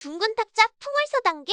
둥근 탁자 풍월서 단계.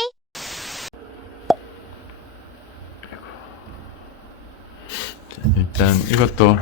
자, 일단 이것도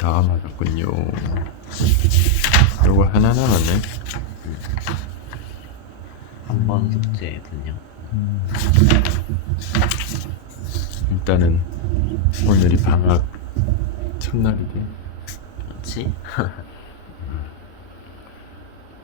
다 맞았군요. 요거 하나 남았네. 한 번 숙제군요. 일단은 오늘이 방학 첫날이지. 그렇지?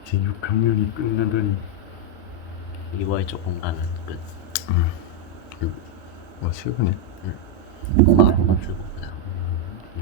이제 6학년이 끝나더니 2월 조금 가면 끝. 세번이야. 엄마가 한 번 쓰고 그다음.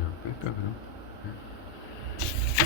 야, 뺄까 그럼?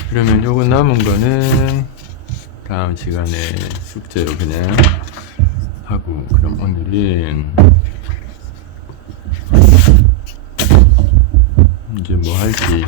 그러면 요거 남은 거는 다음 시간에 숙제로 그냥 하고, 그럼 오늘은 이제 뭐 할지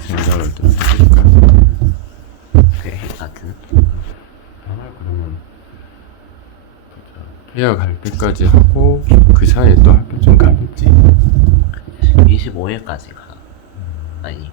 생각을 좀 해볼까? 계획 같은. 그러면 계약할 때까지 하고 그 사이에 또 학교 좀 가겠지. 25일까지 가. 아니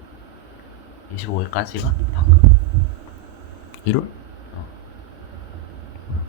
25일까지가 방학. 1월?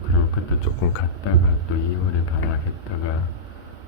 그럼 그때 조금 갔다가 또 2월에 방학했다가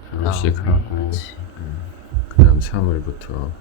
졸업식 하고 그렇지. 그 다음 3월부터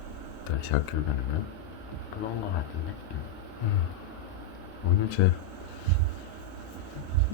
다시 학교를 가는 거야? 그런 거 같은데. 오늘 제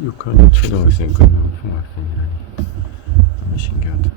6학년 초등학생 끝나고 중학생이라니 너무 신기하다.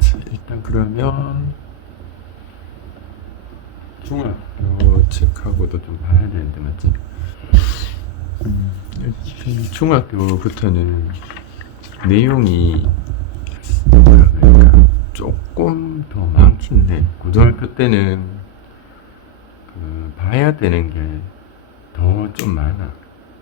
자, 일단 그러면 중학교 책하고도 좀 봐야 되는데 맞지? 일단 중학교부터는 내용이 뭐라 그럴까 조금 더 많긴 해. 고등학교 때는 봐야 되는 게 더 좀 많아.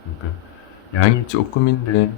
그러니까 양이 조금인데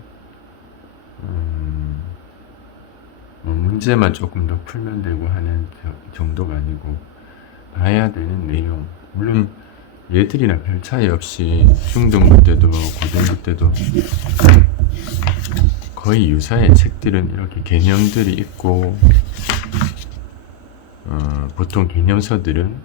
뭐 문제만 조금 더 풀면 되고 하는 정도가 아니고 봐야 되는 내용. 물론 얘들이랑 별 차이 없이 중등부 때도 고등부 때도 거의 유사해. 책들은 이렇게 개념들이 있고 보통 개념서들은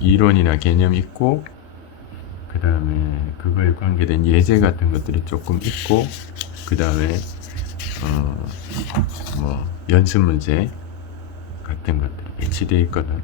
이론이나 개념이 있고 그 다음에 그거에 관계된 예제 같은 것들이 조금 있고 그 다음에 뭐 연습 문제 같은 것들이 배치되어 있거든.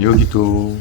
여기도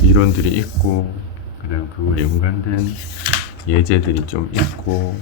이론들이 있고 그 다음 그거에 연관된 예제들이 좀 있고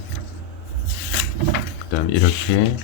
그 다음 이렇게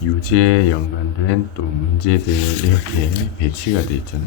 유제에 연관된 또 문제들 이렇게 배치가 되어 있잖아.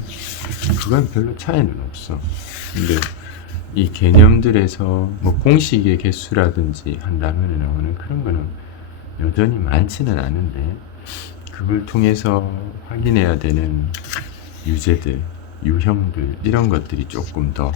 그건 별로 차이는 없어. 근데 이 개념들에서 뭐 공식의 개수라든지 한다면 나오는 그런 거는 여전히 많지는 않은데 그걸 통해서 확인해야 되는 유제들, 유형들 이런 것들이 조금 더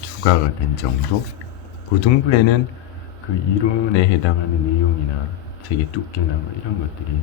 추가가 된 정도? 고등부에는 그 이론에 해당하는 내용이나 책의 두께나 뭐 이런 것들이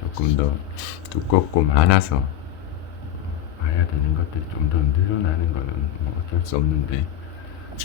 조금 더 두껍고 많아서 봐야 되는 것들이 좀 더 늘어나는 거는 뭐 어쩔 수 없는데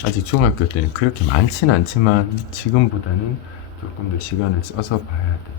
아직 중학교 때는 그렇게 많지는 않지만 지금보다는 조금 더 시간을 써서 봐야 돼.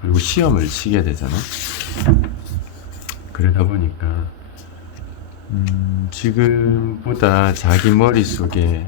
그리고 시험을 치게 되잖아. 그러다 보니까 지금보다 자기 머릿속에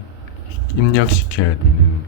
입력시켜야 되는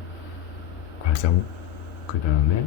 과정, 그 다음에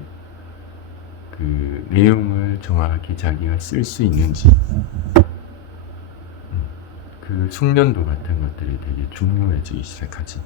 그 내용을 정확히 자기가 쓸 수 있는지 그 숙련도 같은 것들이 되게 중요해지기 시작하지.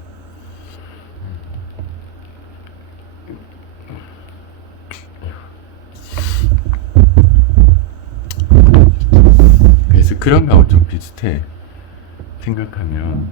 그래서 그런 거하고 좀 비슷해. 생각하면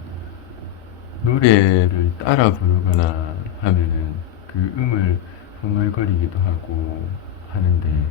노래를 따라 부르거나 하면은 그 음을 흥얼거리기도 하고 하는데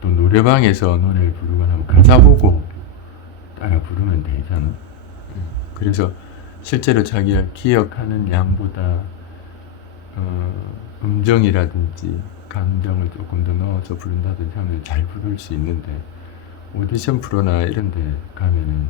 또 노래방에서 노래를 부르거나 하면 가사 보고 따라 부르면 되잖아. 그래서 실제로 자기가 기억하는 양보다 음정이라든지 감정을 조금 더 넣어서 부른다든지 하면 잘 부를 수 있는데 오디션 프로나 이런 데 가면은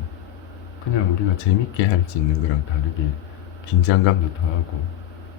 그냥 우리가 재밌게 할 수 있는 거랑 다르게 긴장감도 더하고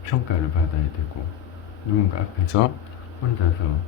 평가를 받아야 되고 누군가 앞에서 혼자서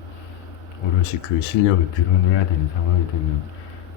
오롯이 그 실력을 드러내야 되는 상황이 되면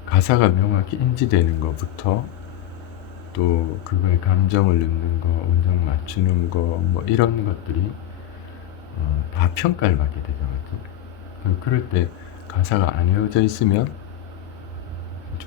가사가 명확히 인지되는 것부터 또 그거에 감정을 넣는 거, 음정 맞추는 거, 뭐 이런 것들이 다 평가를 받게 되죠, 맞죠? 그럴 때 가사가 안 외워져 있으면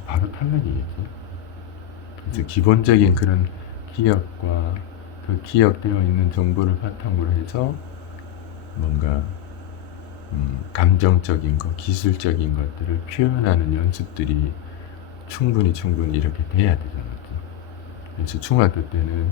바로 탈락이겠지. 그래서 기본적인 그런 기억과 그 기억되어 있는 정보를 바탕으로 해서 뭔가 감정적인 것, 기술적인 것들을 표현하는 연습들이 충분히 이렇게 돼야 되잖아요. 그래서 중학교 때는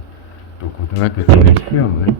또 고등학교 때는 시험을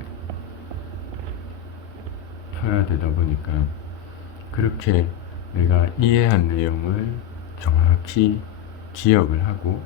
쳐야 되다 보니까 그렇게 내가 이해한 내용을 정확히 기억을 하고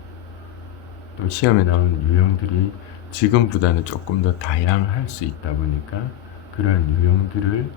또 시험에 나오는 유형들이 지금보다는 조금 더 다양할 수 있다 보니까 그런 유형들을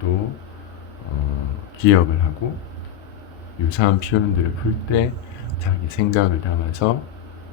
또 기억을 하고 유사한 표현들을 풀 때 자기 생각을 담아서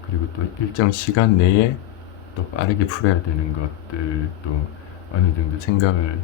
그리고 또 일정 시간 내에 또 빠르게 풀어야 되는 것들 또 어느 정도 생각을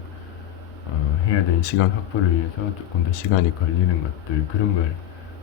해야 되는 시간 확보를 위해서 조금 더 시간이 걸리는 것들 그런 걸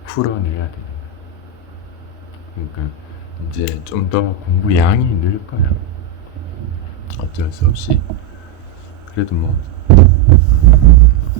풀어내야 되는 거예요. 그러니까 이제 좀 더 공부 양이 늘 거야. 어쩔 수 없이. 그래도 뭐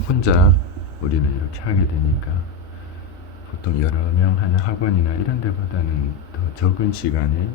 혼자 우리는 이렇게 하게 되니까 보통 여러 명 하는 학원이나 이런 데보다는 더 적은 시간에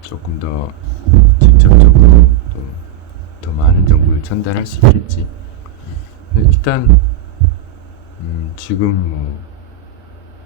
조금 더 직접적으로 또 더 많은 정보를 전달할 수 있겠지. 일단 지금 뭐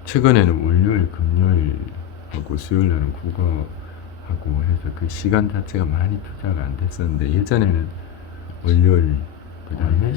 최근에는 월요일, 금요일하고 수요일날은 국어하고 해서 그 시간 자체가 많이 투자가 안 됐었는데 예전에는 월요일 그 다음에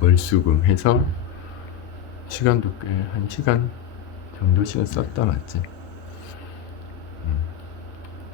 월수금 해서 시간도 꽤 한 시간 정도씩은 썼다 맞지?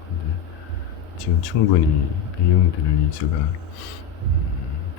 근데 지금 충분히 내용들을 이수가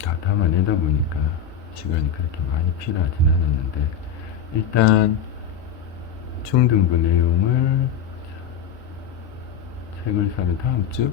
다 담아내다 보니까 시간이 그렇게 많이 필요하진 않았는데 일단 중등부 내용을 책을 사는 다음 주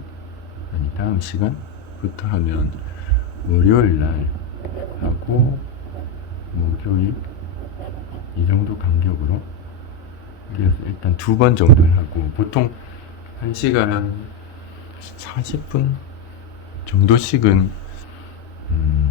아니 다음 시간부터 하면 월요일 날 하고 목요일 이 정도 간격으로 그래서 일단 2번 정도를 하고 보통 1시간 40분 정도씩은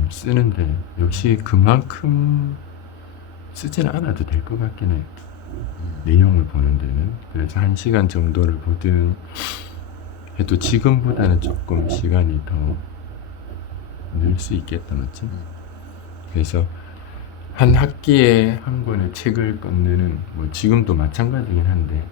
쓰는데 역시 그만큼 쓰지는 않아도 될 것 같긴 해. 내용을 보는 데는. 그래서 1시간 정도를 보든 해도 지금보다는 조금 시간이 더 늘 수 있겠다 맞지? 그래서 한 학기에 한 권의 책을 건네는 뭐 지금도 마찬가지긴 한데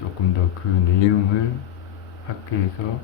조금 더 그 내용을 학교에서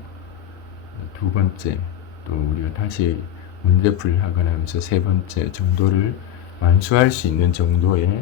2번째 또 우리가 다시 문제풀이를 하거나 하면서 3번째 정도를 완수할 수 있는 정도의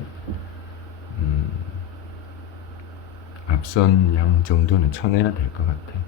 앞선 양 정도는 쳐내야 될 것 같아.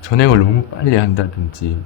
전행을 너무 빨리 한다든지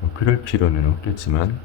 뭐 그럴 필요는 없겠지만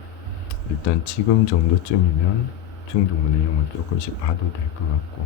일단 지금 정도쯤이면 중등부 내용을 조금씩 봐도 될 것 같고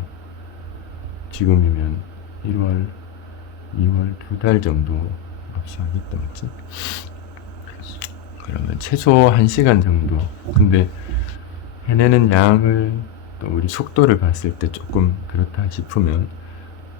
지금이면 1월, 2월 2달 정도 압수하겠다 맞지? 그러면 최소 1시간 정도 근데 해내는 양을 또 우리 속도를 봤을 때 조금 그렇다 싶으면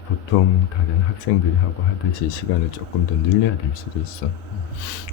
보통 다른 학생들이 하고 하듯이 시간을 조금 더 늘려야 될 수도 있어.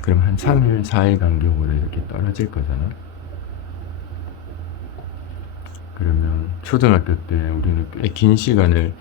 그럼 한 3일, 4일 간격으로 이렇게 떨어질 거잖아. 그러면 초등학교 때 우리는 꽤 긴 시간을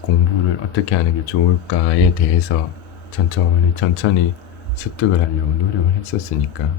공부를 어떻게 하는 게 좋을까에 대해서 천천히 습득을 하려고 노력을 했었으니까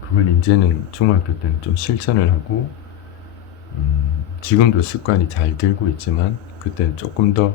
그걸 이제는 중학교 때는 좀 실천을 하고 지금도 습관이 잘 들고 있지만 그때는 조금 더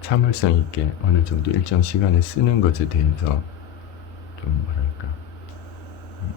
참을성 있게 어느 정도 일정 시간을 쓰는 것에 대해서 좀 뭐랄까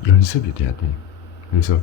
연습이 돼야 돼. 그래서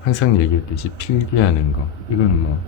항상 얘기했듯이 필기하는 거 이건 뭐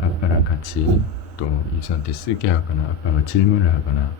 아빠랑 같이 또 이수한테 쓰게 하거나 아빠가 질문을 하거나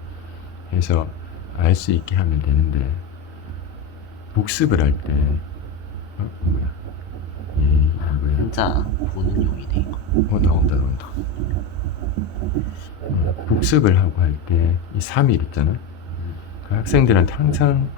해서 알 수 있게 하면 되는데 복습을 할 때 뭐야 뭐야 혼자 보는 용이네 이거. 나온다 복습을 하고 할 때 이 3일 있잖아. 그 학생들한테 항상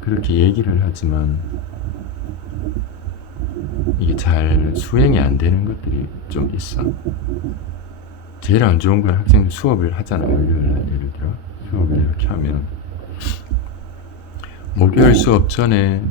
그렇게 얘기를 하지만 이게 잘 수행이 안 되는 것들이 좀 있어. 제일 안 좋은 건 학생들 수업을 하잖아. 월요일날 예를 들어 수업을 이렇게 하면 목요일 수업 전에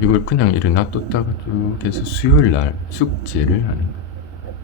이걸 그냥 이렇게 놔뒀다가 쭉 해서 수요일날 숙제를 하는 거야.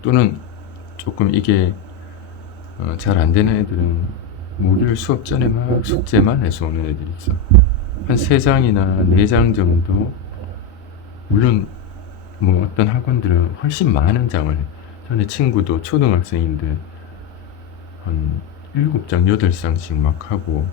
또는 조금 이게 잘 안 되는 애들은 목요일 수업 전에 막 숙제만 해서 오는 애들이 있어. 한 3장이나 4장 정도, 물론 뭐 어떤 학원들은 훨씬 많은 장을 해. 전에 친구도 초등학생인데 한 7장, 8장씩 막 하고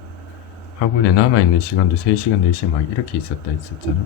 학원에 남아있는 시간도 3시간, 4시간 막 이렇게 있었잖아.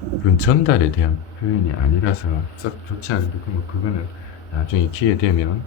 그건 전달에 대한 표현이 아니라서 썩 좋지 않은데 그거는 나중에 기회 되면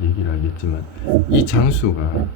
얘기를 하겠지만, 이 장수가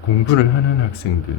공부를 하는 학생들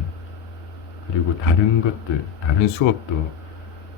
그리고 다른 것들, 다른 수업도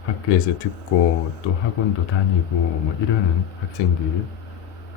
학교에서 듣고 또 학원도 다니고 뭐 이러는 학생들,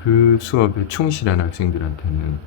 그 수업에 충실한 학생들한테는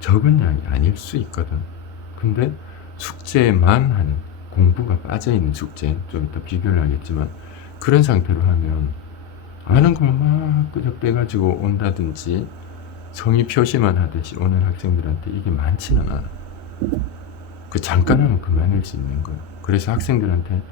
적은 양이 아닐 수 있거든. 근데 숙제만 하는, 공부가 빠져있는 숙제, 좀 이따 비교를 하겠지만 그런 상태로 하면 아는 것만 막 끄적대가지고 온다든지 성의 표시만 하듯이 오는 학생들한테 이게 많지는 않아. 그 잠깐 하면 그만할 수 있는 거야. 그래서 학생들한테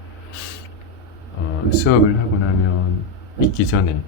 수업을 하고 나면 있기 전에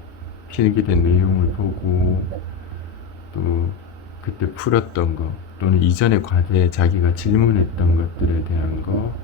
필기된 내용을 보고 또 그때 풀었던 거 또는 이전의 과제에 자기가 질문했던 것들에 대한 거,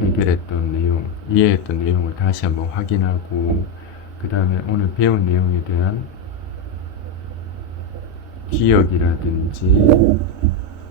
해결했던 내용, 이해했던 내용을 다시 한번 확인하고, 그 다음에 오늘 배운 내용에 대한 기억이라든지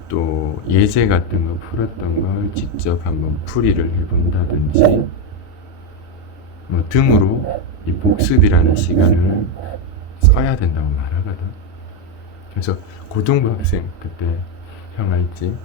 또 예제 같은 거 풀었던 걸 직접 한번 풀이를 해본다든지 뭐 등으로 이 복습이라는 시간을 써야 된다고 말하거든. 그래서 고등부 학생, 그때 형아 있지?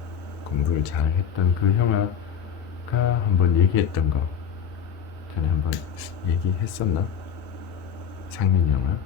공부를 잘 했던 그 형아가 한번 얘기했던 거 전에 한번 얘기했었나? 상민 형아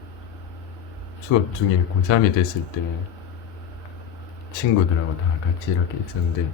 수업 중에 고3이 됐을 때 친구들하고 다 같이 이렇게 있었는데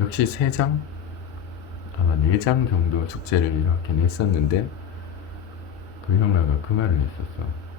역시 3장? 아마 4장 정도 숙제를 이렇게 냈었는데 그 형아가 그 말을 했었어.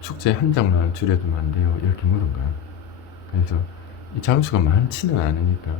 숙제 한 장만 줄여두면 안 돼요? 이렇게 물은 거야. 그래서 이 장수가 많지는 않으니까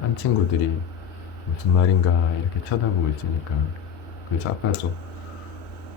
딴 친구들이 무슨 말인가 이렇게 쳐다보고 있으니까, 그래서 아빠도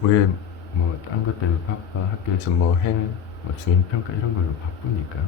왜 뭐 딴 것 때문에 바빠? 학교에서 뭐 해? 뭐 수행평가 이런 걸로 바쁘니까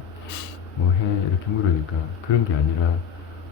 뭐 해? 이렇게 물으니까 그런 게 아니라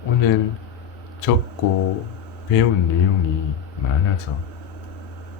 오늘 적고 배운 내용이 많아서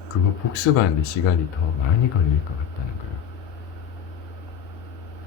그거 복습하는데 시간이 더 많이 걸릴 것 같다는 거예요.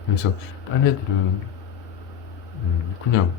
그래서 딴 애들은 그냥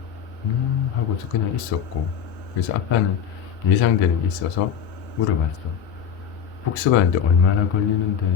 하고서 그냥 있었고, 그래서 아빠는 예상되는 게 있어서 물어봤어. 복습하는데 얼마나 걸리는데,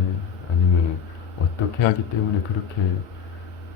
아니면 어떻게 하기 때문에 그렇게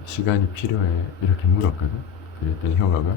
시간이 필요해? 이렇게 물었거든. 그랬더니 형아가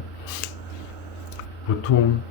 보통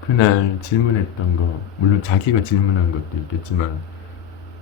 그날 질문했던 거, 물론 자기가 질문한 것도 있겠지만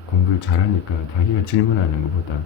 공부를 잘하니까 자기가 질문하는 것보다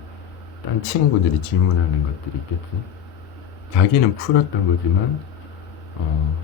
딴 친구들이 질문하는 것들이 있겠지. 자기는 풀었던 거지만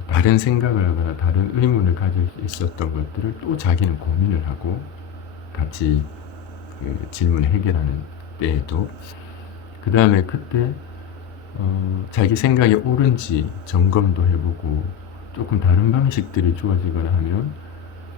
다른 생각을 하거나 다른 의문을 가질 수 있었던 것들을 또 자기는 고민을 하고 같이 그 질문을 해결하는 때에도, 그 다음에 그때 자기 생각이 옳은지 점검도 해보고 조금 다른 방식들이 주어지거나 하면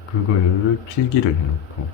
그거를 필기를 해놓고,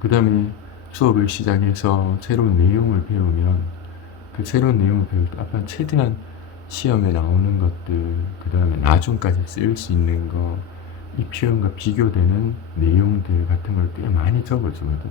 그 다음에 수업을 시작해서 새로운 내용을 배우면 그 새로운 내용을 배울 때 아빠는 최대한 시험에 나오는 것들, 그 다음에 나중까지 쓰일 수 있는 거, 이 표현과 비교되는 내용들 같은 걸 꽤 많이 적어주거든.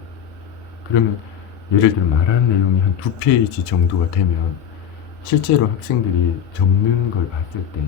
그러면 예를 들어 말하는 내용이 한 2페이지 정도가 되면 실제로 학생들이 적는 걸 봤을 때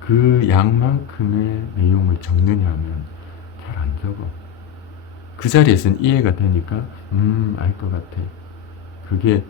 그 양만큼의 내용을 적느냐 하면 잘 안 적어. 그 자리에서는 이해가 되니까 알 것 같아. 그게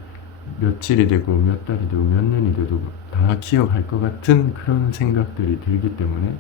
며칠이 되고 몇 달이 되고 몇 년이 돼도 다 기억할 것 같은 그런 생각들이 들기 때문에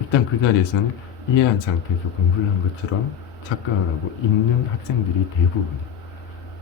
일단 그 자리에서는 이해한 상태에서 공부를 한 것처럼 착각을 하고 있는 학생들이 대부분이에요.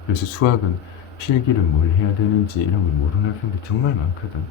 그래서 수학은 필기를 뭘 해야 되는지 이런 걸 모르는 학생들이 정말 많거든.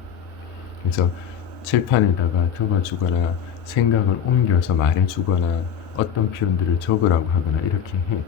그래서 칠판에다가 적어주거나 생각을 옮겨서 말해주거나 어떤 표현들을 적으라고 하거나 이렇게 해.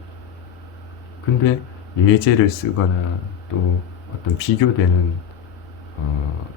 근데 예제를 쓰거나 또 어떤 비교되는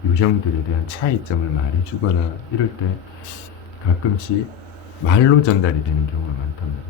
유형들에 대한 차이점을 말해주거나 이럴 때 가끔씩 말로 전달이 되는 경우가 많답니다.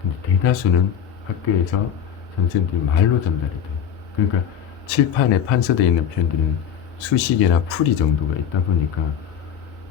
근데 대다수는 학교에서 선생님들이 말로 전달이 돼요. 그러니까 칠판에 판서되어 있는 표현들은 수식이나 풀이 정도가 있다 보니까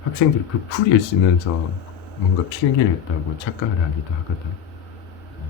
학생들이 그 풀이를 쓰면서 뭔가 필기를 했다고 착각을 하기도 하거든.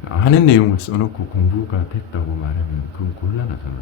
아는 내용을 써놓고 공부가 됐다고 말하면 그건 곤란하잖아.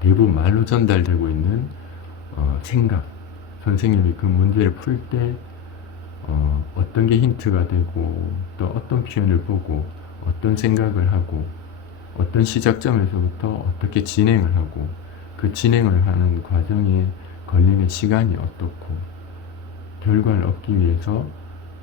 대부분 말로 전달되고 있는 생각, 선생님이 그 문제를 풀 때 어떤 게 힌트가 되고 또 어떤 표현을 보고 어떤 생각을 하고 어떤 시작점에서부터 어떻게 진행을 하고 그 진행을 하는 과정에 걸리는 시간이 어떻고 결과를 얻기 위해서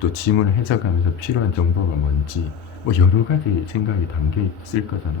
또 지문을 해석하면서 필요한 정보가 뭔지 뭐 여러 가지 생각이 담겨 있을 거잖아.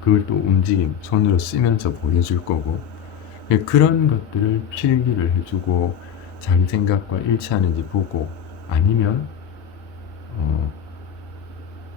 그걸 또 움직임, 손으로 쓰면서 보여줄 거고 그런 것들을 필기를 해주고 자기 생각과 일치하는지 보고 아니면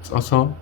써서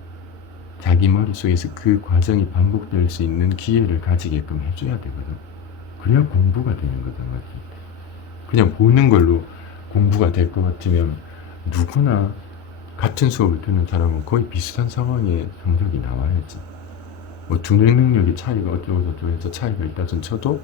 자기 머릿속에서 그 과정이 반복될 수 있는 기회를 가지게끔 해줘야 되거든. 그래야 공부가 되는 거잖아. 그냥 보는 걸로 공부가 될 것 같으면 누구나 같은 수업을 듣는 사람은 거의 비슷한 상황에 성적이 나와야지. 뭐 두뇌 능력의 차이가 어쩌고저쩌고 해서 차이가 있다전 쳐도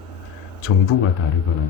정보가 다르거나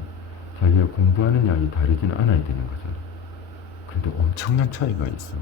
자기가 공부하는 양이 다르지는 않아야 되는 거잖아. 그런데 엄청난 차이가 있어.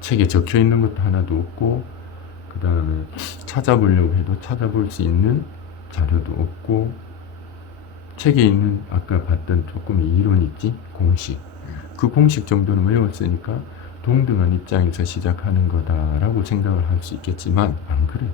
책에 적혀 있는 것도 하나도 없고 그 다음에 찾아보려고 해도 찾아볼 수 있는 자료도 없고 책에 있는 아까 봤던 조금의 이론 있지? 공식. 그 공식 정도는 외웠으니까 동등한 입장에서 시작하는 거다라고 생각을 할 수 있겠지만 안 그래.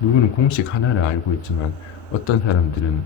누구는 공식 하나를 알고 있지만 어떤 사람들은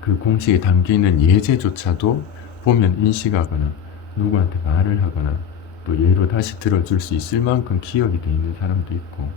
그 공식에 담겨있는 예제조차도 보면 인식하거나 누구한테 말을 하거나 또 예로 다시 들어줄 수 있을 만큼 기억이 돼 있는 사람도 있고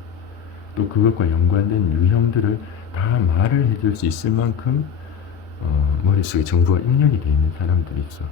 또 그것과 연관된 유형들을 다 말을 해줄 수 있을 만큼 머릿속에 정보가 입력이 돼 있는 사람들이 있어.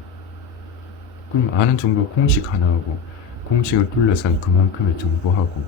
그럼 아는 정보가 공식 하나하고 공식을 둘러싼 그만큼의 정보하고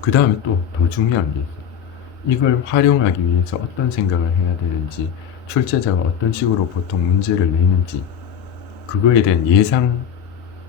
그 다음에 또 더 중요한 게 있어. 이걸 활용하기 위해서 어떤 생각을 해야 되는지 출제자가 어떤 식으로 보통 문제를 내는지 그거에 대한 예상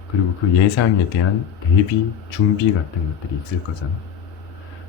그리고 그 예상에 대한 대비, 준비 같은 것들이 있을 거잖아.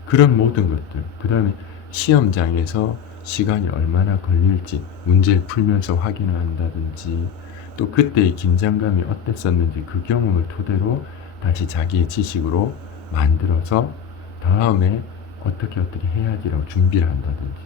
그런 모든 것들 그 다음에 시험장에서 시간이 얼마나 걸릴지 문제를 풀면서 확인을 한다든지 또 그때의 긴장감이 어땠었는지 그 경험을 토대로 다시 자기의 지식으로 만들어서 다음에 어떻게 해야지라고 준비를 한다든지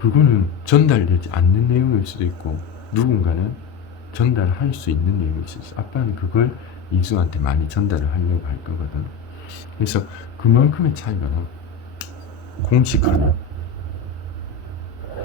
그거는 전달되지 않는 내용일 수도 있고 누군가는 전달할 수 있는 내용일 수도 있어. 아빠는 그걸 이수한테 많이 전달을 하려고 할 거거든. 그래서 그만큼의 차이가 나. 공식 하나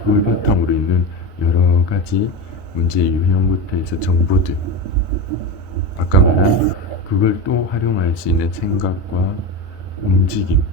그걸 바탕으로 있는 여러 가지 문제의 유형부터 해서 정보들 아까 말한 그걸 또 활용할 수 있는 생각과 움직임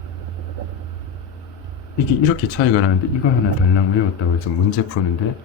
이게 이렇게 차이가 나는데 이거 하나 달랑 외웠다고 해서 문제 푸는데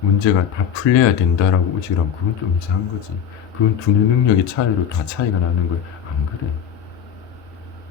문제가 다 풀려야 된다라고 의식하면 그건 좀 이상한 거지. 그건 두뇌 능력의 차이로 다 차이가 나는 거야. 안 그래.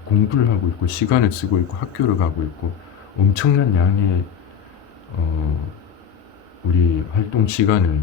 공부를 하고 있고 시간을 쓰고 있고 학교를 가고 있고 엄청난 양의 우리 활동 시간을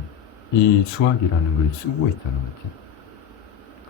이 수학이라는 걸 쓰고 있잖아. 맞지?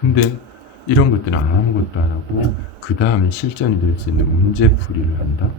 근데 이런 것들은 아무것도 안 하고 그 다음에 실전이 될 수 있는 문제풀이를 한다?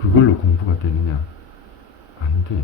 그걸로 공부가 되느냐? 안 돼.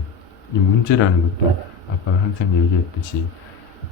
이 문제라는 것도 아빠가 항상 얘기했듯이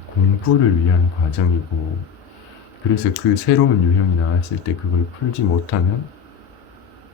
공부를 위한 과정이고 그래서 그 새로운 유형이 나왔을 때 그걸 풀지 못하면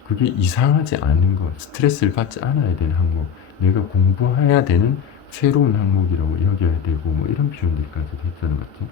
그게 이상하지 않은 것, 스트레스를 받지 않아야 되는 항목, 내가 공부해야 되는 새로운 항목이라고 여겨야 되고 뭐 이런 표현들까지 했잖아. 맞죠?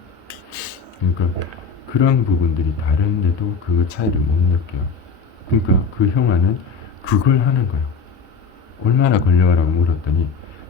그러니까 그런 부분들이 다른데도 그 차이를 못 느껴요. 그러니까 그 형아는 그걸 하는 거예요. 얼마나 걸려라고 물었더니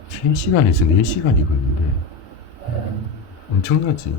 3시간에서 4시간이 걸린대. 엄청나지?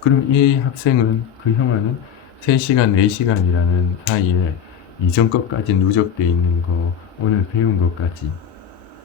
그럼 이 학생은 그 형아는 3시간, 4시간이라는 사이에 이전 것까지 누적되어 있는 거, 오늘 배운 것까지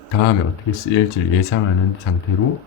다음에 어떻게 쓰일지를 예상하는 상태로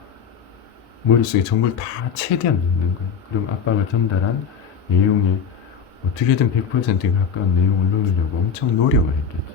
머릿속에 정보를 다 최대한 넣는 거예요. 그럼 아빠가 전달한 내용에 어떻게든 100%에 가까운 내용을 넣으려고 엄청 노력을 했겠죠.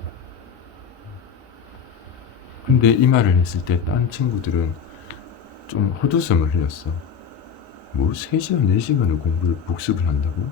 근데 이 말을 했을 때 딴 친구들은 좀 헛웃음을 흘렸어. 뭐 3시간, 4시간을 복습을 한다고?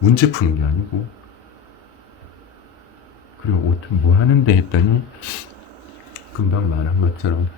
문제 푸는 게 아니고. 그리고 뭐 하는데 했더니 금방 말한 것처럼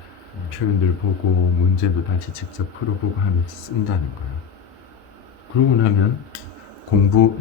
표현들 보고 문제도 다시 직접 풀어보고 하면서 쓴다는 거야. 그러고 나면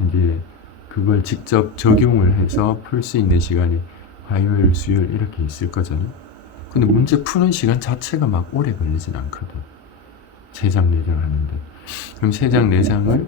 이제 그걸 직접 적용을 해서 풀 수 있는 시간이 화요일, 수요일 이렇게 있을 거잖아. 근데 문제 푸는 시간 자체가 막 오래 걸리진 않거든. 3장, 4장 하는데. 그럼 3장, 4장을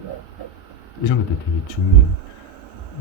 이런 것도 되게 중요해.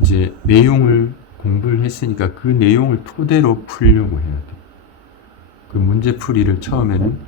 이제 내용을 공부를 했으니까 그 내용을 토대로 풀려고 해야 돼. 그 문제풀이를 처음에는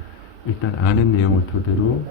일단 아는 내용을 토대로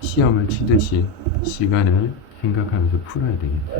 시험을 치듯이 시간을 생각하면서 풀어야 되겠지.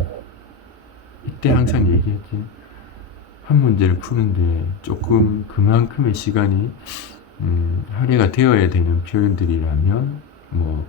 이때 항상 얘기했지. 한 문제를 푸는데 조금 그만큼의 시간이 할애가 되어야 되는 표현들이라면 뭐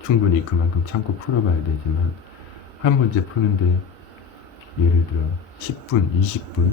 충분히 그만큼 참고 풀어봐야 되지만 한 문제 푸는데 예를 들어 10분, 20분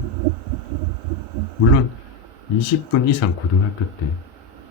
물론 20분 이상 고등학교 때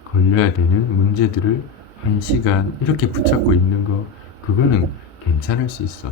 걸려야 되는 문제들을 1시간 이렇게 붙잡고 있는 거 그거는 괜찮을 수 있어.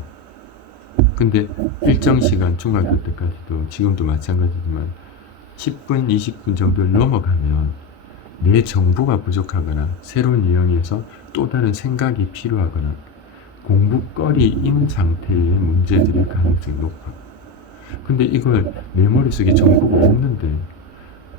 근데 일정 시간 중학교 때까지도 지금도 마찬가지지만 10분, 20분 정도를 넘어가면 내 정보가 부족하거나 새로운 유형에서 또 다른 생각이 필요하거나 공부거리인 상태의 문제들일 가능성이 높아. 근데 이걸 내 머릿속에 정보가 없는데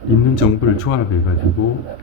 있는 정보를 조합해가지고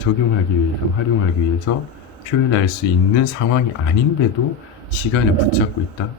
적용하기 위해서, 활용하기 위해서 표현할 수 있는 상황이 아닌데도 시간을 붙잡고 있다?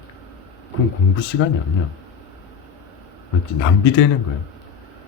그럼 공부 시간이 아니야. 맞지? 낭비되는 거야.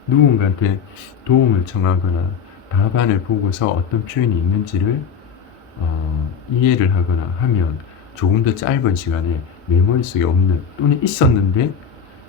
누군가한테 도움을 청하거나 답안을 보고서 어떤 표현이 있는지를 이해를 하거나 하면 조금 더 짧은 시간에 내 머릿속에 없는 또는 있었는데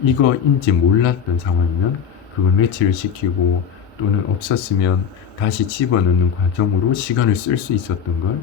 이거인지 몰랐던 상황이면 그걸 매치를 시키고 또는 없었으면 다시 집어넣는 과정으로 시간을 쓸 수 있었던 걸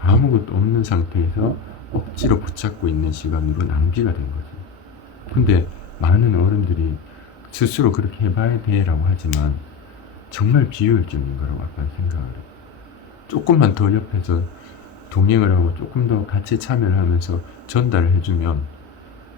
아무것도 없는 상태에서 억지로 붙잡고 있는 시간으로 낭비가 된 거죠. 근데 많은 어른들이 스스로 그렇게 해봐야 돼 라고 하지만 정말 비효율적인 거라고 아빠는 생각을 해요. 조금만 더 옆에서 동행을 하고 조금 더 같이 참여를 하면서 전달을 해주면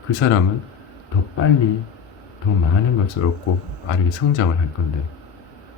그 사람은 더 빨리 더 많은 것을 얻고 빠르게 성장을 할 건데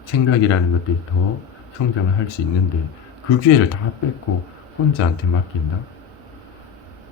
생각이라는 것들이 더 성장을 할 수 있는데 그 기회를 다 뺏고 혼자한테 맡긴다?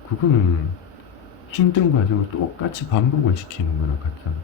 그거는 힘든 과정을 똑같이 반복을 시키는 거나 같잖아.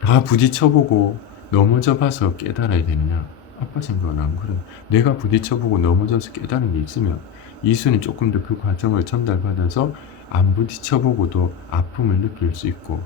다 부딪혀보고 넘어져 봐서 깨달아야 되느냐? 아빠 생각은 안 그래. 내가 부딪혀보고 넘어져서 깨달은 게 있으면 이수는 조금 더 그 과정을 전달받아서 안 부딪혀보고도 아픔을 느낄 수 있고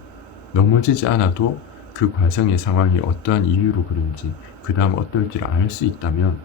넘어지지 않아도 그 과정의 상황이 어떠한 이유로 그런지 그 다음 어떨지를 알 수 있다면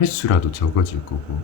횟수라도 적어질 거고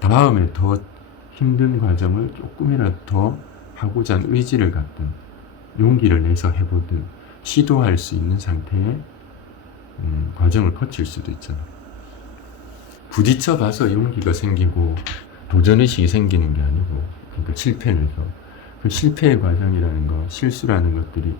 다음에 더 힘든 과정을 조금이라도 더 하고자 하는 의지를 갖든 용기를 내서 해보든 시도할 수 있는 상태의 과정을 거칠 수도 있잖아. 부딪혀 봐서 용기가 생기고 도전의식이 생기는 게 아니고 그러니까 실패를 해서 그 실패의 과정이라는 거, 실수라는 것들이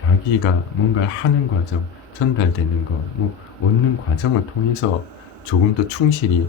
자기가 뭔가를 하는 과정, 전달되는 거, 뭐 얻는 과정을 통해서 조금 더 충실히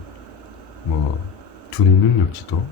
두뇌 능력치도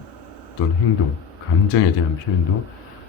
또는 행동, 감정에 대한 표현도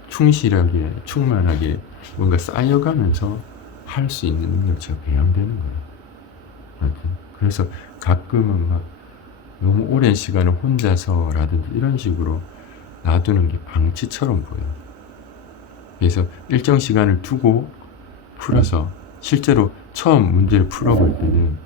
충실하게, 충만하게 뭔가 쌓여가면서 할 수 있는 능력치가 배양되는 거예요. 맞지? 그래서 가끔은 막 너무 오랜 시간을 혼자서라든지 이런 식으로 놔두는 게 방치처럼 보여. 그래서 일정 시간을 두고 풀어서 실제로 처음 문제를 풀어볼 때는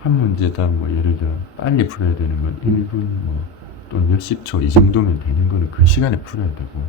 한 문제당 예를 들어 빨리 풀어야 되는 건 1분 또는 몇십 초 이 정도면 되는 거는 그 시간에 풀어야 되고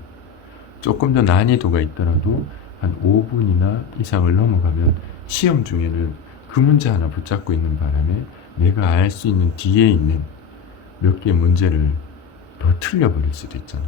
조금 더 난이도가 있더라도 한 5분이나 이상을 넘어가면 시험 중에는 그 문제 하나 붙잡고 있는 바람에 내가 알 수 있는 뒤에 있는 몇 개의 문제를 더 틀려버릴 수도 있잖아.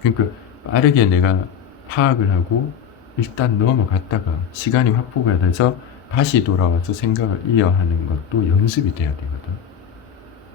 그러니까 빠르게 내가 파악을 하고 일단 넘어갔다가 시간이 확보가 돼서 다시 돌아와서 생각을 이어하는 것도 연습이 돼야 되거든.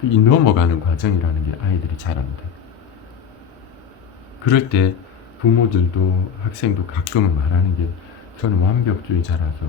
이 넘어가는 과정이라는 게 아이들이 잘 안 돼. 그럴 때 부모들도 학생도 가끔은 말하는 게 저는 완벽주의자라서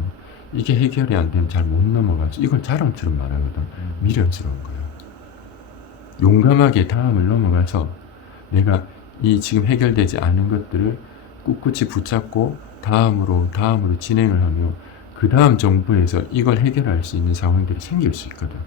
이게 해결이 안 되면 잘 못 넘어가서 이걸 자랑처럼 말하거든. 미련스러운 거예요. 용감하게 다음을 넘어가서 내가 이 지금 해결되지 않은 것들을 꿋꿋이 붙잡고 다음으로 진행을 하며 그 다음 정부에서 이걸 해결할 수 있는 상황들이 생길 수 있거든.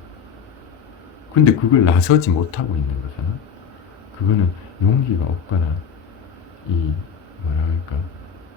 근데 그걸 나서지 못하고 있는 거잖아. 그거는 용기가 없거나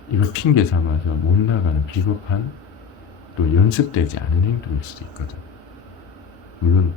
이걸 핑계 삼아서 못 나가는 비겁한 또 연습되지 않은 행동일 수도 있거든. 물론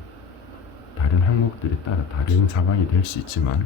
다른 항목들에 따라 다른 상황이 될 수 있지만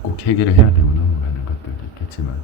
꼭 해결을 해야 되고 넘어가는 것들도 있겠지만,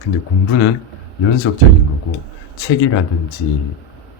근데 공부는 연속적인 거고 책이라든지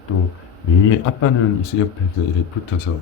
또 매일 아빠는 이 옆에서 이렇게 붙어서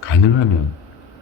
가능하면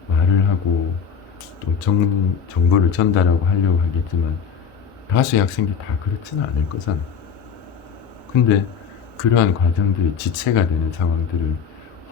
말을 하고 또 정보를 전달하고 하려고 하겠지만 다수의 학생들이 다 그렇지는 않을 거잖아. 근데 그러한 과정들이 지체가 되는 상황들을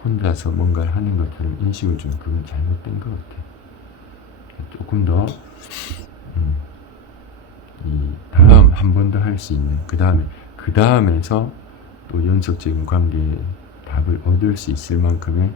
혼자서 뭔가를 하는 것처럼 인식을 주면 그건 잘못된 것 같아. 조금 더 이 다음 한 번 더 할 수 있는 그 다음에서 또 연속적인 관계의 답을 얻을 수 있을 만큼의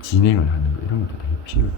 진행을 하는 거 이런 것도 되게 필요해.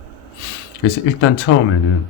그래서 일단 처음에는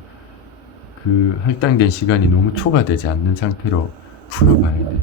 그 할당된 시간이 너무 초과되지 않는 상태로 풀어봐야 돼.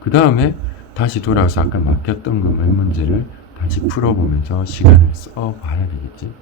그 다음에 다시 돌아와서 아까 맡겼던 몇 문제를 다시 풀어보면서 시간을 써봐야 되겠지.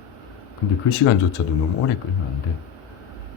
근데 그 시간조차도 너무 오래 끌면 안 돼.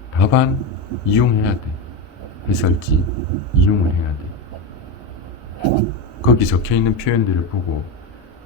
답안 이용해야 돼. 해설지 이용을 해야 돼. 거기 적혀있는 표현들을 보고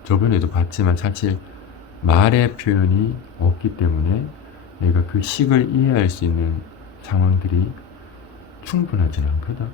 저번에도 봤지만 사실 말의 표현이 없기 때문에 내가 그 식을 이해할 수 있는 상황들이 충분하진 않거든.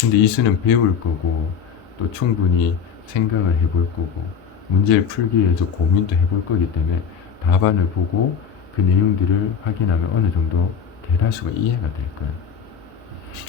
근데 이수는 배울 거고 또 충분히 생각을 해볼 거고 문제를 풀기 위해서 고민도 해볼 거기 때문에 답안을 보고 그 내용들을 확인하면 어느 정도 대다수가 이해가 될 거야.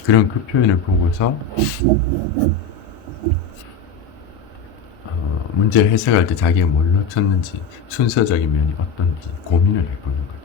그럼 그 표현을 보고서 문제를 해석할 때 자기가 뭘 놓쳤는지 순서적인 면이 어떤지 고민을 해보는 거지.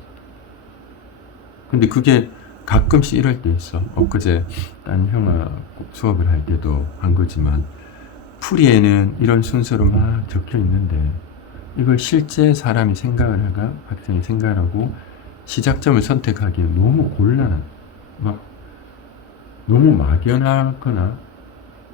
근데 그게 가끔씩 이럴 때 있어. 엊그제 딴 형아 수업을 할 때도 한 거지만 풀이에는 이런 순서로 막 적혀 있는데 이걸 실제 사람이 생각을 하고 학생이 생각을 하고 시작점을 선택하기에 너무 곤란한, 너무 막연하거나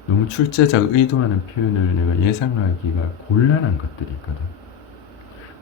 너무 출제자가 의도하는 표현을 내가 예상하기가 곤란한 것들이 있거든.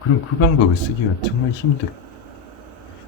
그럼 그 방법을 쓰기가 정말 힘들어.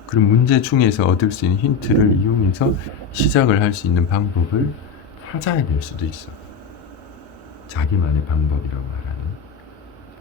그럼 문제 중에서 얻을 수 있는 힌트를 이용해서 시작을 할 수 있는 방법을 찾아야 될 수도 있어. 자기만의 방법이라고 말하는.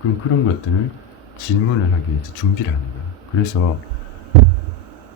그럼 그런 것들을 질문을 하기 위해서 준비를 하는 거야. 그래서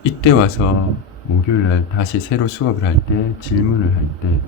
이때 와서 목요일날 다시 새로 수업을 할 때 질문을 할 때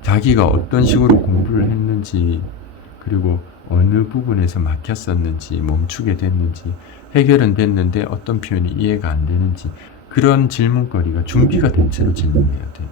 자기가 어떤 식으로 공부를 했는지 그리고 어느 부분에서 막혔었는지 멈추게 됐는지 해결은 됐는데 어떤 표현이 이해가 안 되는지 그런 질문거리가 준비가 된 채로 질문해야 돼.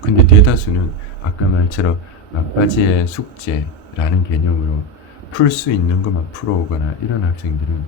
근데 대다수는 아까 말처럼 막바지의 숙제라는 개념으로 풀 수 있는 것만 풀어오거나 이런 학생들은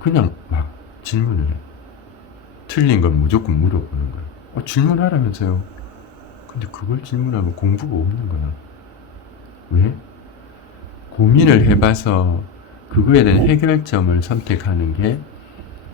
그냥 막 질문을 해. 틀린 건 무조건 물어보는 거야. 질문하라면서요. 근데 그걸 질문하면 공부가 없는 거야. 왜? 고민을 해봐서 그거에 대한 해결점을 선택하는 게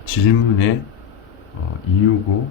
질문의 이유고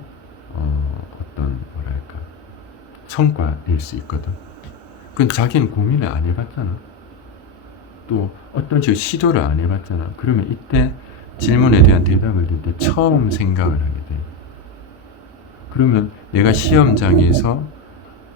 어떤 성과일 수 있거든. 그건 자기는 고민을 안 해봤잖아. 또 어떤 식으로 시도를 안 해봤잖아. 그러면 이때 질문에 대한 대답을 들 때 처음 생각을 하게 돼. 그러면 내가 시험장에서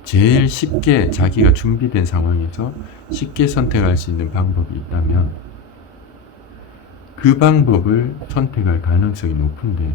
제일 쉽게 자기가 준비된 상황에서 쉽게 선택할 수 있는 방법이 있다면 그 방법을 선택할 가능성이 높은데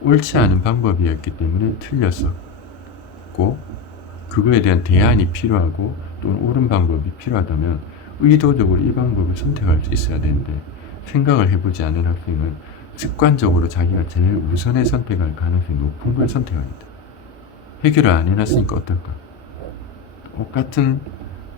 옳지 않은 방법이었기 때문에 틀렸었고 그거에 대한 대안이 필요하고 또는 옳은 방법이 필요하다면 의도적으로 이 방법을 선택할 수 있어야 되는데 생각을 해보지 않은 학생은 습관적으로 자기가 제일 우선에 선택할 가능성이 높은 걸 선택합니다. 해결을 안 해놨으니까 어떨까? 똑같은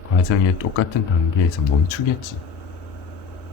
과정에 똑같은 단계에서 멈추겠지.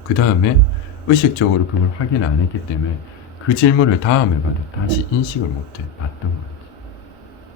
그 다음에 의식적으로 그걸 확인 안 했기 때문에 그 질문을 다음에 봐도 다시 인식을 못해 봤던 거지.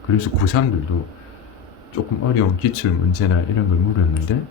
그래서 고3들도 조금 어려운 기출 문제나 이런 걸 물었는데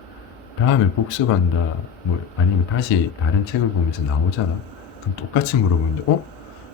다음에 복습한다 뭐 아니면 다시 다른 책을 보면서 나오잖아. 그럼 똑같이 물어보는데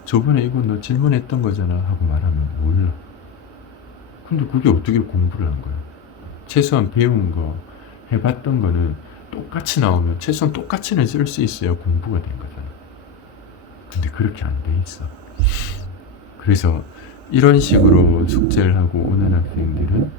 저번에 이거 너 질문했던 거잖아 하고 말하면 몰라. 근데 그게 어떻게 공부를 한 거야? 최소한 배운 거 해봤던 거는 똑같이 나오면 최소한 똑같이는 쓸 수 있어야 공부가 된 거잖아. 근데 그렇게 안 돼 있어. 그래서 이런 식으로 숙제를 하고 오는 학생들은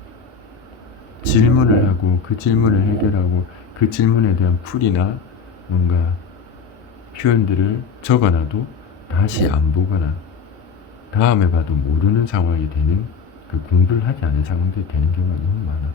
질문을 하고 그 질문을 해결하고 그 질문에 대한 풀이나 뭔가 표현들을 적어놔도 다시 안 보거나 다음에 봐도 모르는 상황이 되는 그 공부를 하지 않은 상황들이 되는 경우가 너무 많아.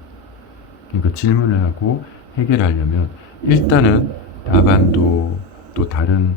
그러니까 질문을 하고 해결하려면 일단은 답안도 또 다른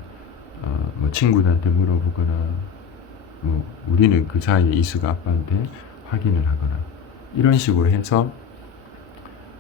뭐 친구들한테 물어보거나 뭐 우리는 그 사이에 이수가 아빠한테 확인을 하거나 이런 식으로 해서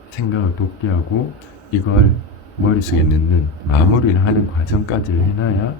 생각을 돋게 하고 이걸 머릿속에 넣는 마무리를 하는 과정까지를 해놔야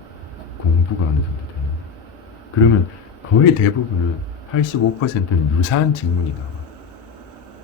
공부가 어느 정도 되는 거예요. 그러면 거의 대부분은 85%는 유사한 질문이 나와.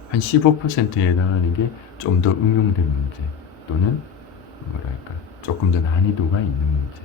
한 15%에 해당하는 게 좀 더 응용된 문제 또는 뭐랄까 조금 더 난이도가 있는 문제,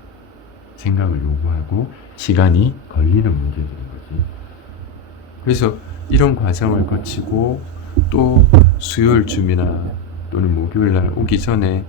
생각을 요구하고 시간이 걸리는 문제들인 거지. 그래서 이런 과정을 거치고 또 수요일쯤이나 또는 목요일날 오기 전에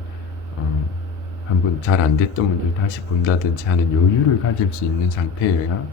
한번 잘 안 됐던 문제를 다시 본다든지 하는 여유를 가질 수 있는 상태여야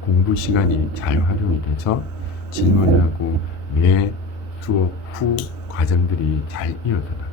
공부 시간이 잘 활용이 돼서 질문을 하고 매 수업 후 과정들이 잘 이어져 나가.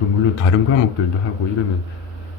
물론 다른 과목들도 하고 이러면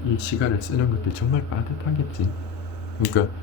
이 시간을 쓰는 것들이 정말 빠듯하겠지. 그러니까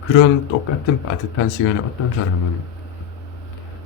그런 똑같은 빠듯한 시간에 어떤 사람은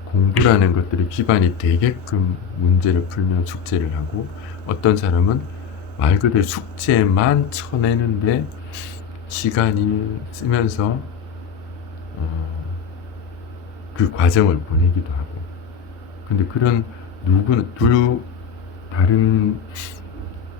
공부라는 것들이 기반이 되게끔 문제를 풀면 숙제를 하고 어떤 사람은 말 그대로 숙제만 쳐내는데 시간이 쓰면서 그 과정을 보내기도 하고. 근데 그런 다른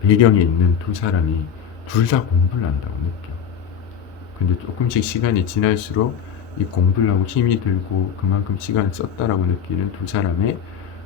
배경에 있는 두 사람이 둘 다 공부를 한다고 느껴. 근데 조금씩 시간이 지날수록 이 공부를 하고 힘이 들고 그만큼 시간을 썼다라고 느끼는 두 사람의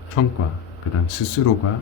성과, 그 다음 스스로가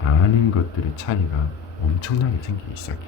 아는 것들의 차이가 엄청나게 생기기 시작해.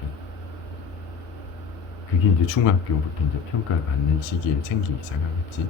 그게 이제 중학교부터 이제 평가를 받는 시기에 생기기 시작하겠지.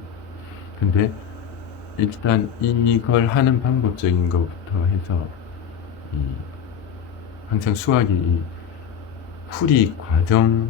근데 일단 이걸 하는 방법적인 것부터 해서 항상 수학이 이 풀이 과정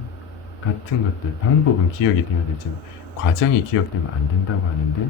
같은 것들, 방법은 기억이 돼야 되지만 과정이 기억되면 안 된다고 하는데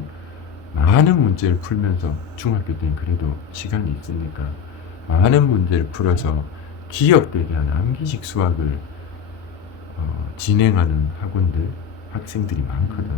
많은 문제를 풀면서 중학교 때는 그래도 시간이 있으니까 많은 문제를 풀어서 기억되게 하는 암기식 수학을 진행하는 학원들, 학생들이 많거든.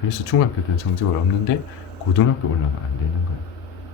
그래서 중학교 때는 성적을 얻는데 고등학교 올라가면 안 되는 거야.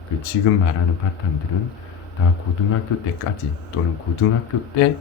그 지금 말하는 바탕들은 다 고등학교 때까지 또는 고등학교 때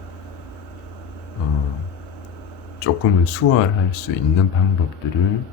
조금은 수월할 수 있는 방법들을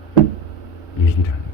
얘기를 하는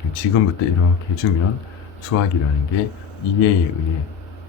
거지. 지금부터 이렇게 해주면 수학이라는 게 이해에 의해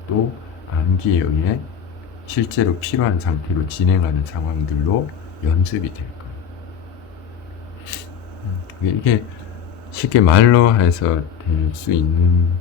또 암기에 의해 실제로 필요한 상태로 진행하는 상황들로 연습이 될 거예요. 이게 쉽게 말로 해서 될 수 있는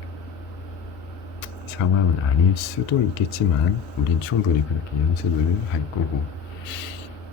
상황은 아닐 수도 있겠지만 우린 충분히 그렇게 연습을 할 거고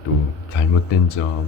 또 잘못된 점,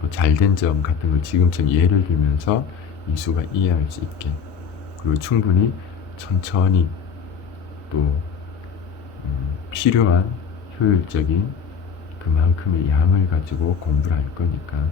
또 잘된 점 같은 걸 지금처럼 예를 들면서 이수가 이해할 수 있게 그리고 충분히 천천히 또 필요한 효율적인 그만큼의 양을 가지고 공부를 할 거니까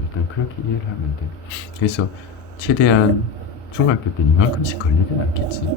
일단 그렇게 이해를 하면 돼. 그래서 최대한 중학교 때 이만큼씩 걸리진 않겠지.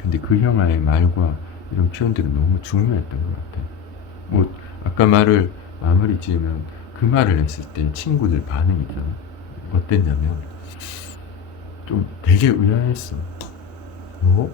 근데 그 형아의 말과 이런 표현들은 너무 중요했던 것 같아. 뭐 아까 말을 마무리 지으면 그 말을 했을 때 친구들 반응이 있잖아. 어땠냐면 좀 되게 의아했어. 뭐?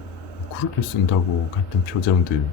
그렇게 쓴다고 같은 표정들.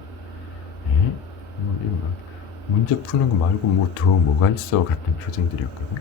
에? 문제 푸는 거 말고 뭐 더 뭐가 있어 같은 표정들이었거든.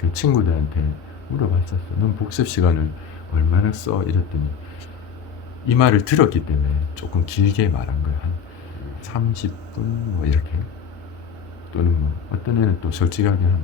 그 친구들한테 물어봤었어. 넌 복습 시간을 얼마나 써? 이랬더니 이 말을 들었기 때문에 조금 길게 말한 거야. 한 30분 뭐 이렇게. 또는 뭐 어떤 애는 또 솔직하게 한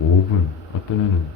5분, 어떤 애는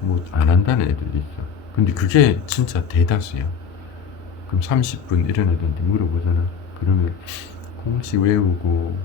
뭐 안 한다는 애들도 있어. 근데 그게 진짜 대다수야. 그럼 30분 이런 애들한테 물어보잖아. 그러면 공식 외우고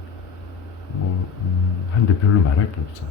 한데 별로 말할 게 없어.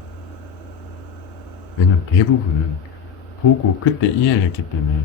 왜냐면 대부분은 보고 그때 이해를 했기 때문에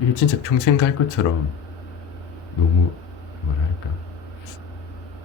이게 진짜 평생 갈 것처럼 너무 뭐랄까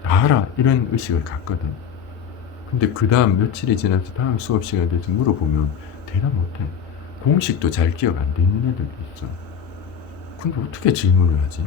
다 알아 이런 의식을 갖거든. 근데 그 다음 며칠이 지나서 다음 수업 시간에 대해서 물어보면 대답 못해. 공식도 잘 기억 안 되는 애들도 있어. 근데 어떻게 질문을 하지?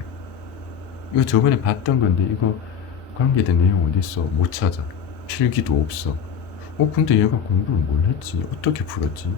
이거 저번에 봤던 건데 이거 관계된 내용 어디 있어? 못 찾아. 필기도 없어. 근데 얘가 공부를 뭘 했지? 어떻게 풀었지?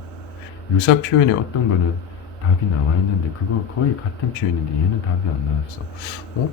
유사 표현에 어떤 거는 답이 나와 있는데 그거 거의 같은 표현인데 얘는 답이 안 나왔어.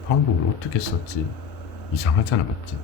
방법을 어떻게 썼지? 이상하잖아, 맞지?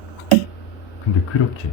근데 그렇게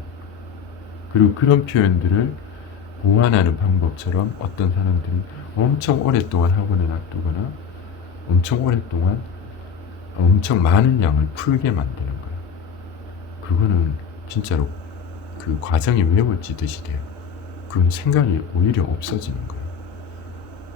그리고 그런 표현들을 보완하는 방법처럼 어떤 사람들이 엄청 오랫동안 학원에 놔두거나 엄청 오랫동안 엄청 많은 양을 풀게 만드는 거야. 그거는 진짜로 그 과정이 외워지듯이 돼요. 그건 생각이 오히려 없어지는 거예요.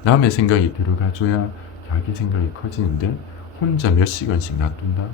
남의 생각이 들어가줘야 자기 생각이 커지는데 혼자 몇 시간씩 놔둔다?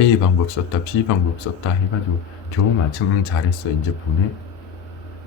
A 방법 썼다, B 방법 썼다 해가지고 겨우 맞추면 잘했어, 이제 보내?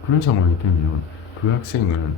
그런 상황이 되면 그 학생은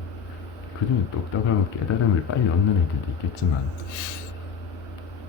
그중에 똑똑하고 깨달음을 빨리 얻는 애들도 있겠지만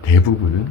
대부분은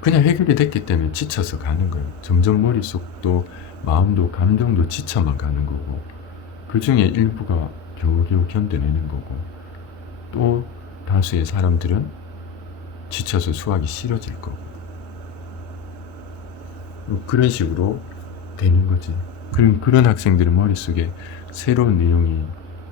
그냥 해결이 됐기 때문에 지쳐서 가는 거예요. 점점 머릿속도 마음도 감정도 지쳐만 가는 거고 그 중에 일부가 겨우겨우 견뎌내는 거고 또 다수의 사람들은 지쳐서 수학이 싫어질 거고 그런 식으로 되는 거지. 그런 학생들의 머릿속에 새로운 내용이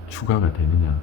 추가가 되느냐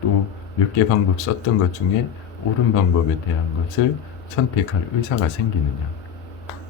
또 몇 개 방법 썼던 것 중에 옳은 방법에 대한 것을 선택할 의사가 생기느냐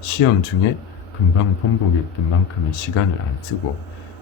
시험 중에 금방 번복했던 만큼의 시간을 안 쓰고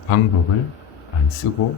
방법을 안 쓰고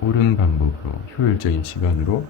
옳은 방법으로 효율적인 시간으로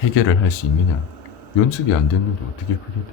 해결을 할 수 있느냐 연습이 안 됐는데 어떻게 그게 돼?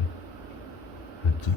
맞지?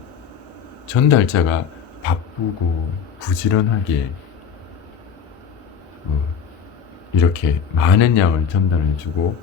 전달자가 바쁘고 부지런하게 이렇게 많은 양을 전달해주고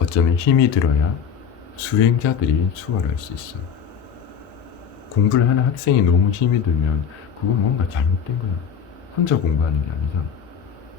어쩌면 힘이 들어야 수행자들이 수월할 수 있어요. 공부를 하는 학생이 너무 힘이 들면 그건 뭔가 잘못된 거야. 혼자 공부하는 게 아니잖아.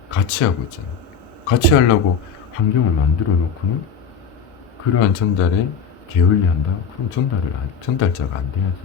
같이 하고 있잖아. 같이 하려고 환경을 만들어 놓고는 그러한 전달에 게을리한다? 그럼 전달자가 안 돼야지.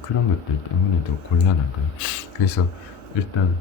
그런 것들 때문에도 곤란한 거예요. 그래서 일단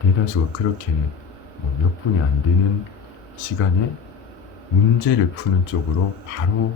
대다수가 그렇게 몇 분이 안 되는 시간에 문제를 푸는 쪽으로 바로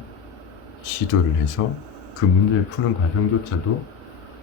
시도를 해서 그 문제를 푸는 과정조차도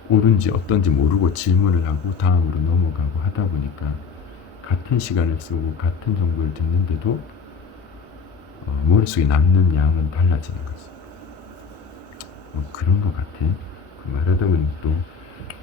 옳은지 어떤지 모르고 질문을 하고 다음으로 넘어가고 하다 보니까 같은 시간을 쓰고 같은 정보를 듣는데도 머릿속에 남는 양은 달라지는 거지. 그런 것 같아. 그 말하다 보니 또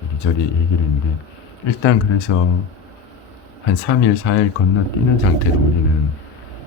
이리저리 얘기를 했는데 일단 그래서 한 3일, 4일 건너뛰는 상태로 우리는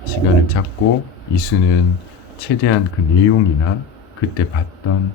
시간을 잡고 이수는 최대한 그 내용이나 그때 봤던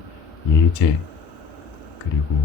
예제 그리고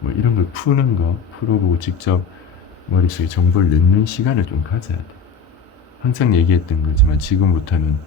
뭐 이런 걸 푸는 거 풀어보고 직접 머릿속에 정보를 넣는 시간을 좀 가져야 돼. 항상 얘기했던 거지만 지금부터는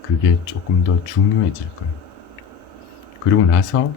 그게 조금 더 중요해질 거예요. 그리고 나서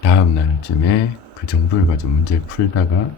다음 날쯤에 그 정보를 가지고 문제를 풀다가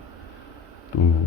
또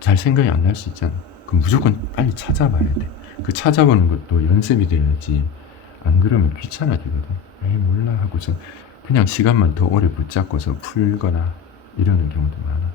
잘 생각이 안 날 수 있잖아. 그럼 무조건 빨리 찾아봐야 돼. 그 찾아보는 것도 연습이 돼야지. 안 그러면 귀찮아지거든. 에이 몰라 하고서 그냥 시간만 더 오래 붙잡고서 풀거나 이러는 경우도 많아.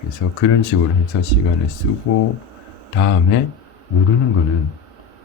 그래서 그런 식으로 해서 시간을 쓰고 다음에 모르는 거는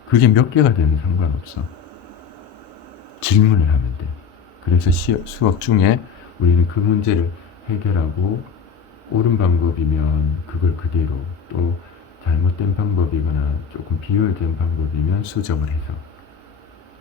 그게 몇 개가 되면 상관없어. 질문을 하면 돼. 그래서 수업 중에 우리는 그 문제를 해결하고 옳은 방법이면 그걸 그대로 또 잘못된 방법이거나 조금 비효율된 방법이면 수정을 해서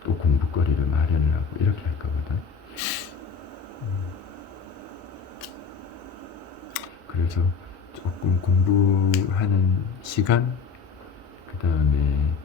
또 공부거리를 마련을 하고 이렇게 할 거거든. 그래서 조금 공부하는 시간, 그 다음에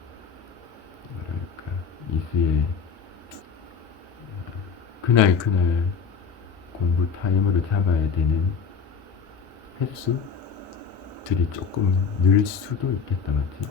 뭐랄까 이수의 그날 공부 타임으로 잡아야 되는 횟수들이 조금 늘 수도 있겠다, 맞지?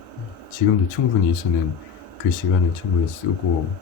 지금도 충분히 이수는 그 시간을 충분히 쓰고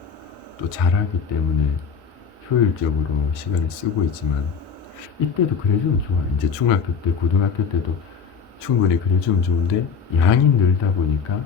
또 잘하기 때문에 효율적으로 시간을 쓰고 있지만 이때도 그래주면 좋아. 이제 중학교 때, 고등학교 때도 충분히 그래주면 좋은데 양이 늘다 보니까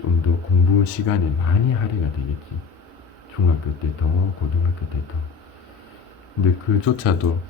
좀 더 공부 시간에 많이 할애가 되겠지. 중학교 때 더, 고등학교 때 더. 근데 그조차도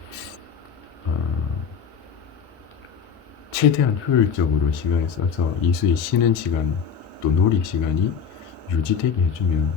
최대한 효율적으로 시간을 써서 이수의 쉬는 시간 또 놀이 시간이 유지되게 해주면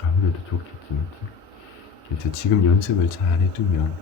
아무래도 좋겠지, 맞지? 그래서 지금 연습을 잘 해두면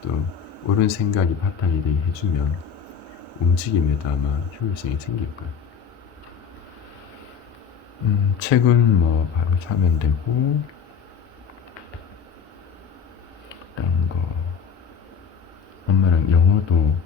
또 옳은 생각이 바탕이 되게 해주면 움직임에도 아마 효율성이 생길 거야. 책은 뭐 바로 사면 되고, 다른 거 엄마랑 영어도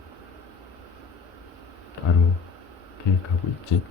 따로 계획하고 있지.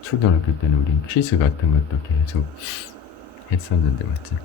초등학교 때는 우린 퀴즈 같은 것도 계속 했었는데, 맞지?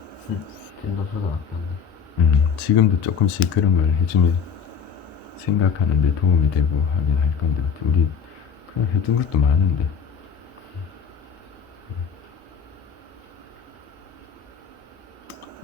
좀 초등학교인데. 지금도 조금씩 그런 걸 해주면 생각하는데 도움이 되고 하긴 할 건데, 맞지? 우리 그냥 해둔 것도 많은데.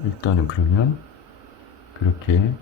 일단은 그러면 그렇게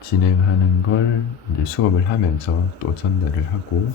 진행하는 걸 이제 수업을 하면서 또 전달을 하고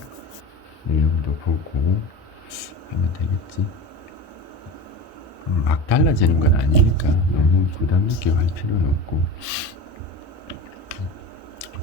내용도 보고 하면 되겠지. 막 달라지는 건 아니니까 너무 부담 느끼게 할 필요는 없고,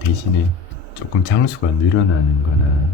대신에 조금 장수가 늘어나는 거나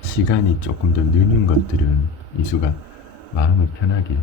시간이 조금 더 느는 것들은 이수가 마음을 편하게,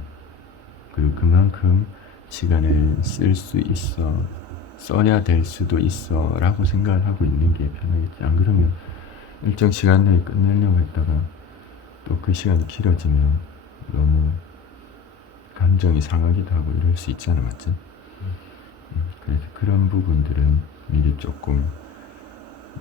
그리고 그만큼 시간을 쓸 수 있어, 써야 될 수도 있어 라고 생각을 하고 있는 게 편하겠지. 안 그러면 일정 시간 내에 끝내려고 했다가 또 그 시간이 길어지면 너무 감정이 상하기도 하고 이럴 수 있잖아, 맞지? 그래서 그런 부분들은 미리 조금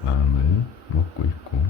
마음을 먹고 있고,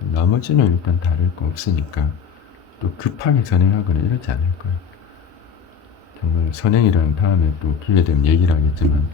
나머지는 일단 다를 거 없으니까 또 급하게 선행하거나 이러지 않을 거야. 정말 선행이랑 다음에 또 기회 되면 얘기를 하겠지만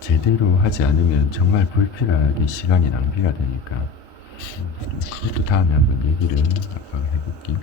제대로 하지 않으면 정말 불필요하게 시간이 낭비가 되니까 그것도 다음에 한번 얘기를 아빠가 해볼게.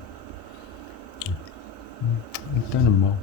일단은 뭐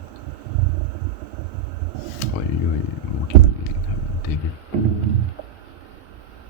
월요일, 목요일 하면 되겠고,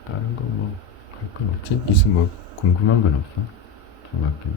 다른 거 뭐 할 건 없지? 이수 뭐 궁금한 건 없어? 중학교.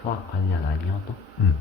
수학 관련 아니어도 응.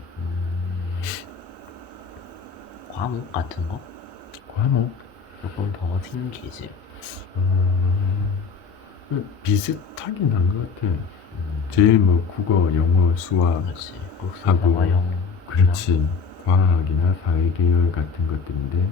과목 같은 거 과목? 조금 더 생기지. 비슷하긴 한 것 같아. 제일 뭐 국어, 영어, 수학 그렇지. 하고, 국수나 영어. 그렇지. 과학이나 사회계열 같은 것들인데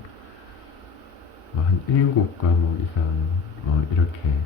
뭐 한 7과목 이상 뭐 이렇게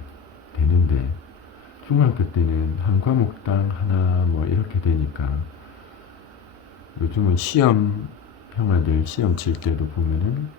되는데, 중학교 때는 한 과목당 하나 뭐 이렇게 되니까, 요즘은 시험 형아들 시험 칠 때도 보면은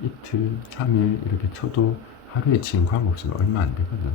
이틀, 3일 이렇게 쳐도 하루에 치는 과목 수가 얼마 안 되거든.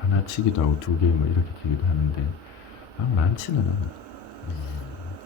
하나 치기도 하고 2개 뭐 이렇게 치기도 하는데 막 많지는 않아.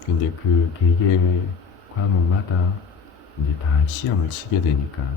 근데 그 개개 과목마다 이제 다 시험을 치게 되니까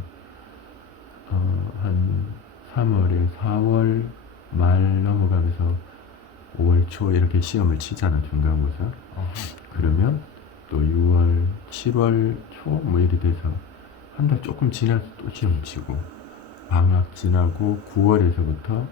한 3월에 4월 말 넘어가면서 5월 초 이렇게 시험을 치잖아, 중간고사. 그러면 또 6월, 7월 초 뭐 이렇게 돼서 한 달 조금 지나서 또 시험 치고, 방학 지나고 9월에서부터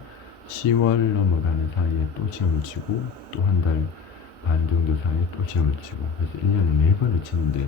10월 넘어가는 사이에 또 시험을 치고, 또 한 달 반 정도 사이에 또 시험을 치고, 그래서 1년에 4번을 치는데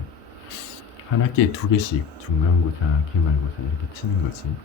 한 학기에 2개씩 중간고사, 기말고사 이렇게 치는 거지.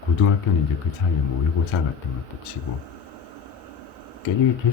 고등학교는 이제 그 차이에 모의고사 같은 것도 치고, 그러니까 이게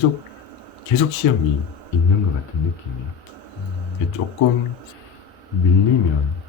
계속 시험이 있는 것 같은 느낌이야. 조금 밀리면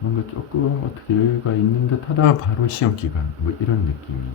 뭔가 조금 어떻게 여유가 있는 듯 하다가 바로 시험 기간 뭐 이런 느낌이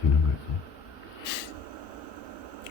드는 거지.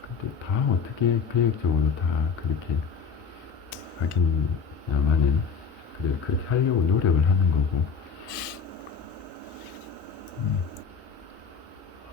근데 다 어떻게 계획적으로 다 그렇게 하기야만은 그래 그렇게 하려고 노력을 하는 거고.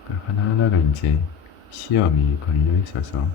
그러니까 하나하나가 이제 시험이 걸려 있어서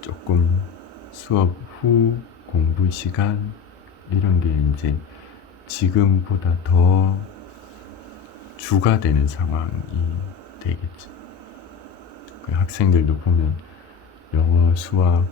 조금 수업 후 공부 시간 이런 게 이제 지금보다 더 주가 되는 상황이 되겠죠. 그 학생들도 보면 영어, 수학,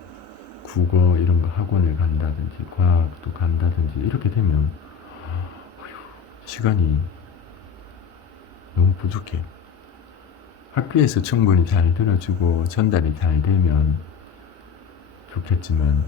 국어 이런 거 학원을 간다든지 과학도 간다든지 이렇게 되면 시간이 너무 부족해. 학교에서 충분히 잘 들어주고 전달이 잘 되면 좋겠지만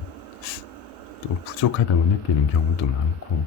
또 부족하다고 느끼는 경우도 많고,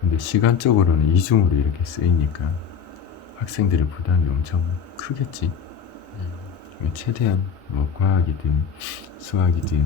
근데 시간적으로는 이중으로 이렇게 쓰이니까 학생들의 부담이 엄청 크겠지. 최대한 뭐 과학이든 수학이든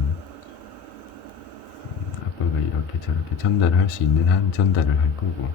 아빠가 이렇게 저렇게 전달을 할 수 있는 한 전달을 할 거고,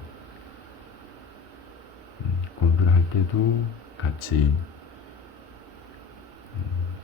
공부를 할 때도 같이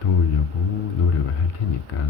도우려고 노력을 할 테니까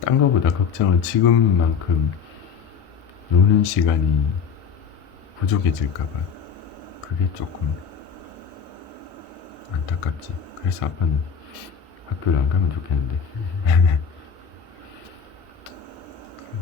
딴 거보다 걱정은 지금만큼 노는 시간이 부족해질까봐 그게 조금 안타깝지. 그래서 아빠는 학교를 안 가면 좋겠는데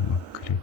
뭐 그래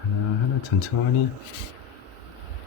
하나하나 천천히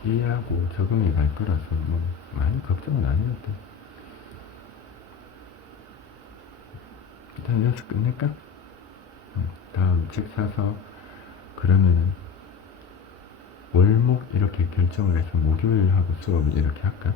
이해하고 적응해 갈 거라서 뭐 많이 걱정은 안 해도 돼. 일단 여기서 끝낼까? 다음 책 사서 그러면은 월목 이렇게 결정을 해서 목요일하고 수업을 이렇게 할까?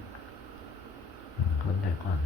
그건 될 거 같네.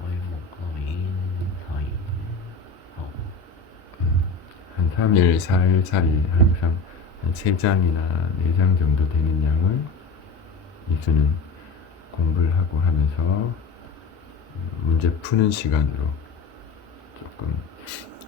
월목금 2일 사이 하고 한 3일, 4일 차례 항상 한 3장이나 4장 정도 되는 양을 이수는 공부를 하고 하면서 문제 푸는 시간으로 조금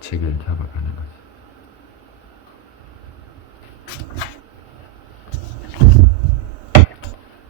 체계를 잡아가는 거지.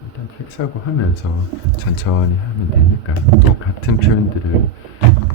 일단 책 사고 하면서 천천히 하면 되니까 또 같은 표현들을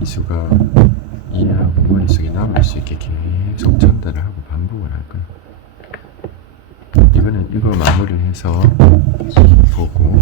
이수가 이해하고 머릿속에 남을 수 있게 계속 전달을 하고 반복을 할 거야. 이거는 이거 마무리를 해서 보고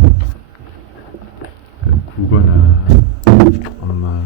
그 국어나 엄마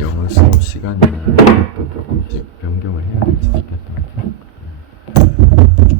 영어 수업 시간이나 이것도 조금씩 변경을 해야 될 수도 있겠다.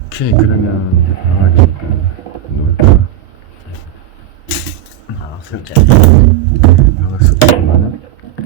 오케이, 그러면 이제 방학이니까 놀까? 방학 숙제. 방학 숙제 얼마나?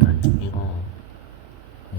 아니 이거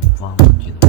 공부한 거 기도.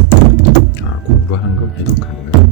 아, 공부한 거 기록하는 거야?